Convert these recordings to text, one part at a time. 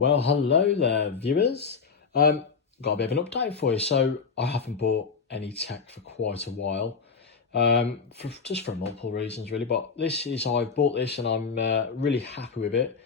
Well, hello there, viewers. Got a bit of an update for you. So I haven't bought any tech for quite a while, for multiple reasons really. But I bought this and I'm really happy with it.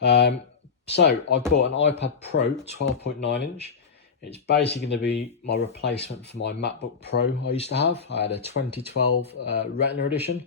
So I bought an iPad Pro 12.9 inch. It's basically going to be my replacement for my MacBook Pro I used to have. I had a 2012 Retina edition,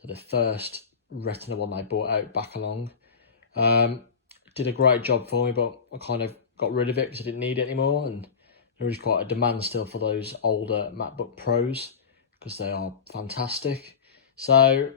so the first Retina one I bought out back along. Did a great job for me, but I kind of got rid of it because I didn't need it anymore, and there is quite a demand still for those older MacBook Pros because they are fantastic. So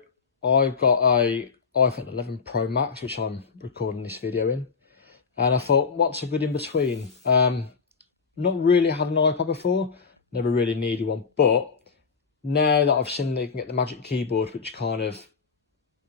I've got a iPhone 11 Pro Max, which I'm recording this video in, and I thought, what's a good in between? Not really had an iPad before, never really needed one, but now that I've seen that you can get the Magic Keyboard, which kind of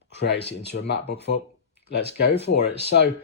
creates it into a MacBook, thought, let's go for it. So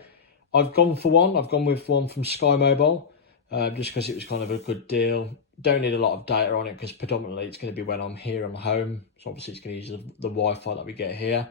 I've gone for one. I've gone with one from Sky Mobile, just because it was kind of a good deal. Don't need a lot of data on it because predominantly it's going to be when I'm here on home. So obviously it's going to use the Wi-Fi that we get here.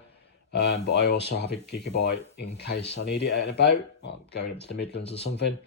But I also have a gigabyte in case I need it out and about. I'm going up to the Midlands or something.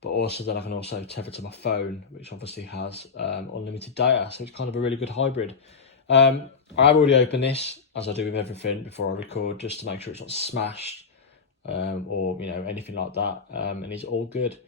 But also then I can also tether to my phone, which obviously has unlimited data. So it's kind of a really good hybrid. I've already opened this, as I do with everything before I record, just to make sure it's not smashed or anything like that, and it's all good.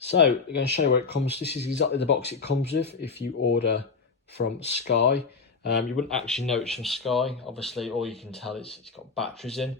So I'm going to show you where it comes. This is exactly the box it comes with if you order from Sky. You wouldn't actually know it's from Sky. Obviously, all you can tell is it's got batteries in.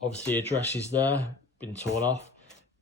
Obviously, the address is there, been torn off.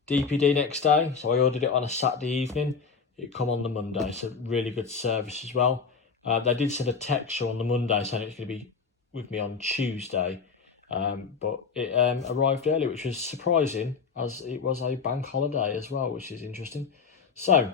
DPD next day, so I ordered it on a Saturday evening. It come on the Monday, so really good service as well. They did send a text on the Monday saying it's going to be with me on Tuesday, but it arrived early, which was surprising as it was a bank holiday as well, which is interesting. So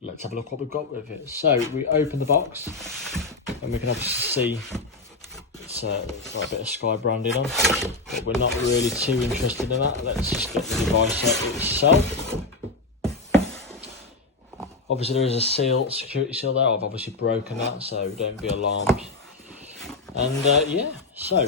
let's have a look what we've got with it. So we open the box and we can obviously see it's got a bit of Sky branding on, but we're not really too interested in that. Let's just get the device out itself. Obviously there is a security seal there. I've obviously broken that, so don't be alarmed. And yeah, so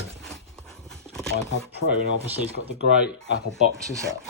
iPad Pro, and obviously it's got the great Apple boxes that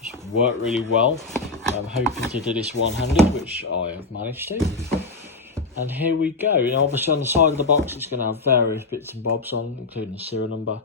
just work really well. I'm hoping to do this one-handed, which I have managed to. And here we go. Obviously on the side of the box it's going to have various bits and bobs on, including the serial number.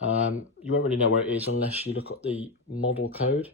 You won't really know where it is unless you look at the model code.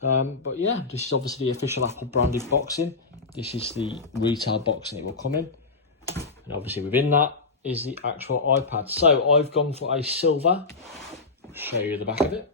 But yeah, this is obviously the official Apple branded boxing. This is the retail boxing it will come in. And obviously within that is the actual iPad. So I've gone for a silver. I'll show you the back of it.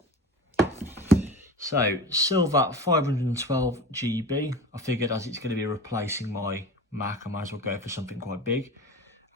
So silver 512 GB. I figured as it's going to be replacing my Mac, I might as well go for something quite big.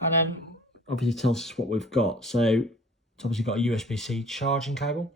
And then obviously tells us what we've got. So it's obviously got a USB-C charging cable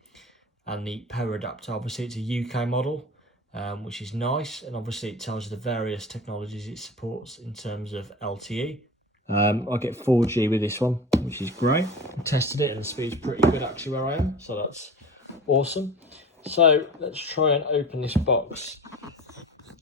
and the power adapter. Obviously it's a UK model, which is nice, and obviously it tells you the various technologies it supports in terms of LTE. I get 4G with this one, which is great. I tested it and the speed's pretty good actually where I am, so that's awesome. So let's try and open this box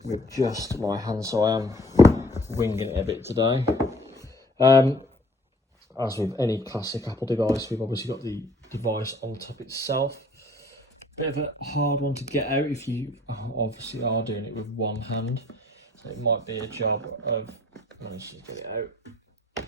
with just my hand, so I am winging it a bit today. As with any classic Apple device, we've obviously got the device on top itself. Bit of a hard one to get out if you obviously are doing it with one hand, so it might be a job of managing to get it out.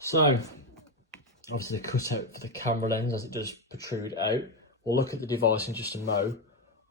So obviously the cutout for the camera lens as it does protrude out. We'll look at the device in just a mo.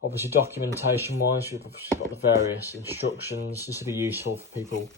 Obviously documentation wise, we've obviously got the various instructions. This will be useful for people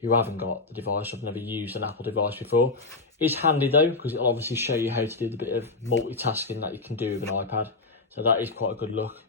who haven't got the device or have never used an Apple device before. It's handy though, because it'll obviously show you how to do the bit of multitasking that you can do with an iPad. So that is quite a good look.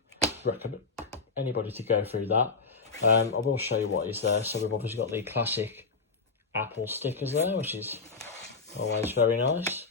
Recommend anybody to go through that. I will show you what is there. So we've obviously got the classic Apple stickers there, which is always very nice.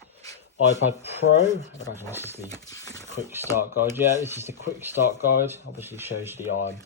iPad Pro, I imagine this is the quick start guide. Yeah, this is the quick start guide. Obviously shows you the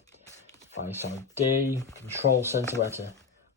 Face ID, control center, where to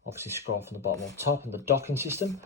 obviously scroll from the bottom or top, and the docking system.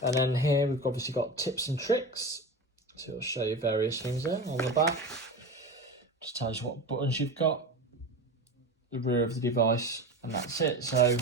And then here we've obviously got tips and tricks. So it'll show you various things there on the back. Just tells you what buttons you've got, the rear of the device, and that's it. So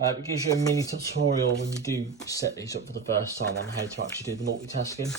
it gives you a mini tutorial when you do set these up for the first time on how to actually do the multitasking.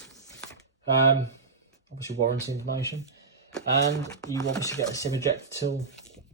Obviously warranty information. And you obviously get a SIM ejector tool.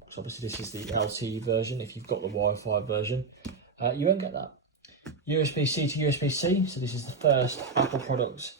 So obviously this is the LTE version. If you've got the Wi-Fi version, you won't get that. USB-C to USB-C. So this is the first Apple product,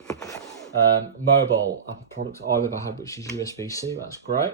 mobile Apple product I've ever had, which is USB-C. That's great.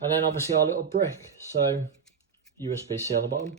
And then obviously our little brick. So USB-C on the bottom.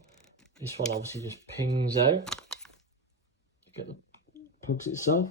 This one obviously just pings out. You get the plugs itself.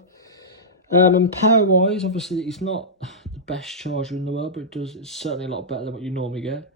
And power-wise, obviously it's not the best charger in the world, but it's certainly a lot better than what you normally get.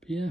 But yeah,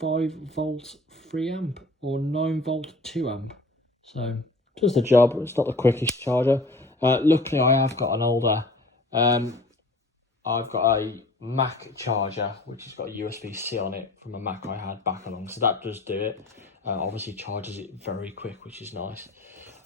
5 volt 3 amp or 9 volt 2 amp. So does the job. It's not the quickest charger. Luckily, I have got an older. I've got a Mac charger which has got a USB-C on it from a Mac I had back along, so that does do it. Obviously charges it very quick, which is nice.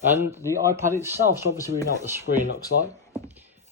And the iPad itself, so obviously we know what the screen looks like.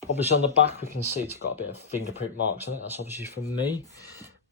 Obviously on the back we can see it's got a bit of fingerprint marks on it. That's obviously from me,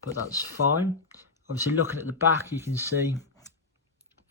but that's fine. Obviously looking at the back you can see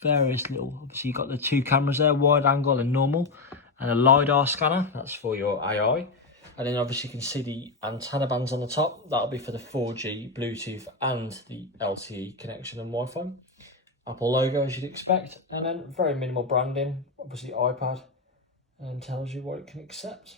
various little, obviously you've got the 2 cameras there, wide angle and normal, and a LiDAR scanner, that's for your AI. And then obviously you can see the antenna bands on the top. That'll be for the 4G, Bluetooth and the LTE connection and Wi-Fi. Apple logo as you'd expect, and then very minimal branding, obviously iPad, and tells you what it can accept.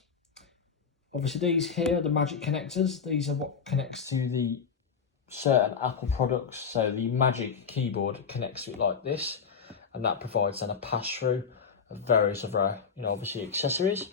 Obviously these here are the Magic connectors. These are what connects to the certain Apple products. So the Magic keyboard connects to it like this, and that provides then a pass-through of various other, obviously accessories.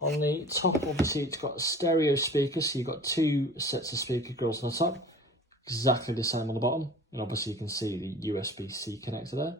On the top, obviously it's got a stereo speaker, so you've got 2 sets of speaker grills on the top, exactly the same on the bottom. And obviously you can see the USB-C connector there.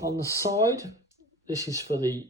On the side, this is for the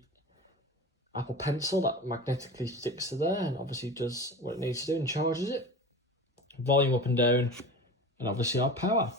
Apple Pencil that magnetically sticks to there and obviously does what it needs to do and charges it. Volume up and down, and obviously our power.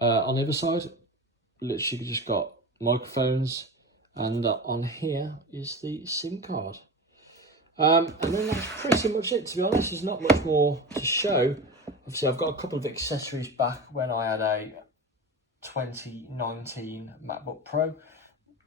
On the other side, literally just got microphones, and on here is the SIM card. And then that's pretty much it, to be honest. There's not much more to show. Obviously, I've got a couple of accessories back when I had a 2019 MacBook Pro.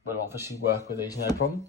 Will obviously work with these, no problem.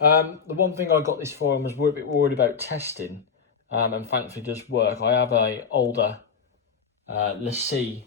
The one thing I got this for and was a bit worried about testing, and thankfully does work. I have a older LaCie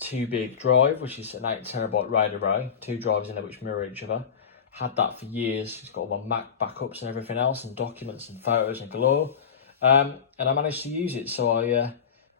2 big drive, which is an 8TB RAID array, 2 drives in there which mirror each other. Had that for years. It's got all my Mac backups and everything else, and documents and photos and galore. And I managed to use it, so I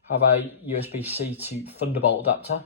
have a USB-C to Thunderbolt adapter,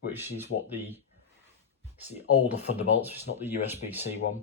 which is it's the older Thunderbolts, it's not the USB-C one.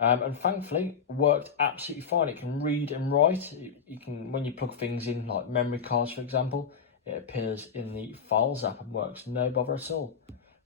And thankfully, worked absolutely fine. It can read and write. You can, when you plug things in, like memory cards, for example, it appears in the Files app and works no bother at all.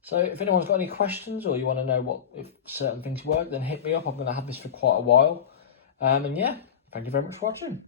So if anyone's got any questions or you want to know if certain things work, then hit me up. I'm going to have this for quite a while. And yeah, thank you very much for watching.